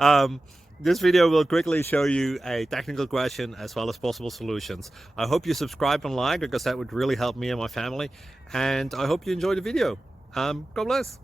um, this video will quickly show you a technical question as well as possible solutions. I hope you subscribe and like, because that would really help me and my family. And I hope you enjoy the video. God bless.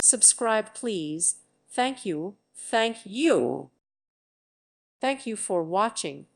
Subscribe, please. Thank you. Thank you. Thank you for watching.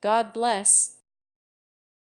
God bless.